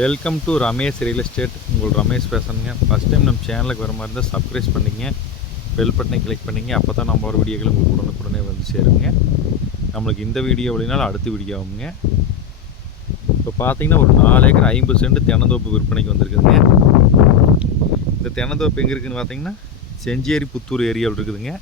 Welcome to Ramesh real estate. உங்கள் ரமேஷ் பேசுகிறேங்க. First time நம்ம சேனலுக்கு வர மாதிரி இருந்தால் சப்ஸ்கிரைப் பண்ணிங்க, பெல் பட்டனை கிளிக் பண்ணிங்க. அப்போ தான் நம்ம ஒரு வீடியோக்கள் உங்களுக்கு உடனுக்குடனே வந்து சேருங்க. நம்மளுக்கு இந்த வீடியோ இல்லைனாலும் அடுத்த வீடியோ ஆகுங்க. இப்போ பார்த்தீங்கன்னா ஒரு 4 ஏக்கர் 50 சென்ட் தென்னந்தோப்பு விற்பனைக்கு வந்திருக்குதுங்க. இந்த தென்னந்தோப்பு எங்கே இருக்குதுன்னு பார்த்தீங்கன்னா செஞ்சேரி புத்தூர் ஏரியாவில் இருக்குதுங்க.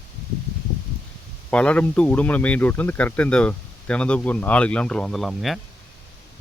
பல்லடம் டு உடுமலை மெயின் ரோட்லேருந்து கரெக்டாக இந்த தென்னந்தோப்புக்கு ஒரு 4 கிலோமீட்டர் வந்துடலாமுங்க.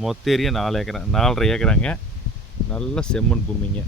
மொத்த ஏரியா 4,5 ஏக்கராங்க. நல்ல செம்மண் பூமிங்க.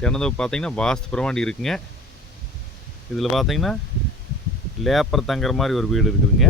தென்னந்தோப்பு பார்த்தீங்கன்னா வாஸ்து பிரமாண்டி இருக்குங்க. இதில் பார்த்தீங்கன்னா லேப்பர் தங்குற மாதிரி ஒரு வீடு இருக்குதுங்க.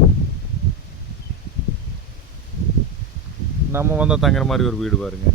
நம்ம வந்தால் தங்குற மாதிரி ஒரு வீடு பாருங்க.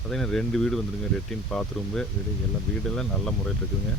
பார்த்தீங்கன்னா 2 வீடு வந்துடுங்க. லெட்டின் பாத்ரூம் வீடு எல்லாம் வீடெல்லாம் நல்ல முறையில் இருக்குதுங்க.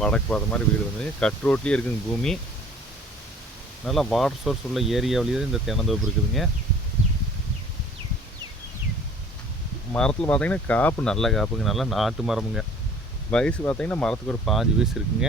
வடக்கு பார்த்த மாதிரி வீடு வந்து கட் ரோட்லேயே இருக்குதுங்க பூமி. நல்லா வாட்டர் சோர்ஸ் உள்ள ஏரியாவிலேயே இந்த தென்னந்தோப்பு இருக்குதுங்க. மரத்தில் பார்த்தீங்கன்னா காப்பு நல்ல காப்புங்க, நல்லா நாட்டு மரமுங்க. வயசு பார்த்தீங்கன்னா மரத்துக்கு ஒரு 5 வயசு இருக்குங்க.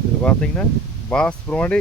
இதில் பார்த்தீங்கன்னா வாஸ்புரமாடி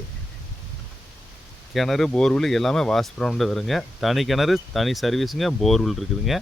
கிணறு போர்வெல் எல்லாமே வாஸ்புரமாண்ட வருங்க. தனி கிணறு தனி சர்வீஸுங்க, போர்வெல் இருக்குதுங்க.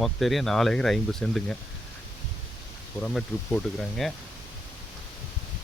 மொத்த ஏரியா 4 ஏக்கர் 50 சென்ட்டுங்க. புறமே ட்ரிப் போட்டுக்கிறாங்க.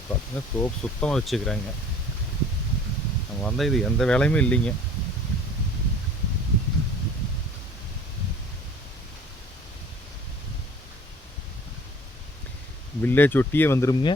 பார்த்தீங்கன்னா தோப்பு சுத்தமாக வச்சுக்கிறாங்க. நம்ம வந்தால் இது எந்த வேலையுமே இல்லைங்க. வில்லேஜ் ஒட்டியே வந்துருங்க.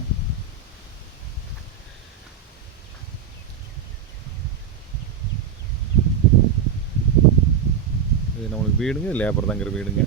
இது நம்மளுக்கு வீடுங்க, லேபர் தாங்கிற வீடுங்க.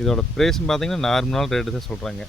இதோட ப்ரைஸ்ன்னு பார்த்தீங்கன்னா நார்மலான ரேட்டு தான் சொல்கிறாங்க.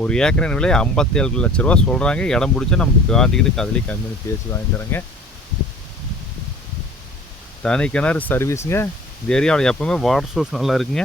ஒரு ஏக்கரின் விலை 57 லட்ச ரூபா சொல்கிறாங்க. இடம் பிடிச்சா நம்ம காட்டிக்கிட்டு அதுலேயே கம்மி பண்ணி பேசி வாங்கி தரேங்க. தனி கிணறு சர்வீஸுங்க. இந்த ஏரியாவில் எப்போவுமே வாட்டர் சோர்ஸ் நல்லா இருக்குங்க.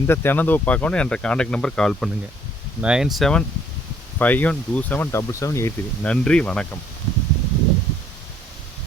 இந்த தென்னந்தோப்பு பார்க்கணும் என்ற கான்டாக்ட் நம்பர் கால் பண்ணுங்கள். 9751277778. நன்றி, வணக்கம்.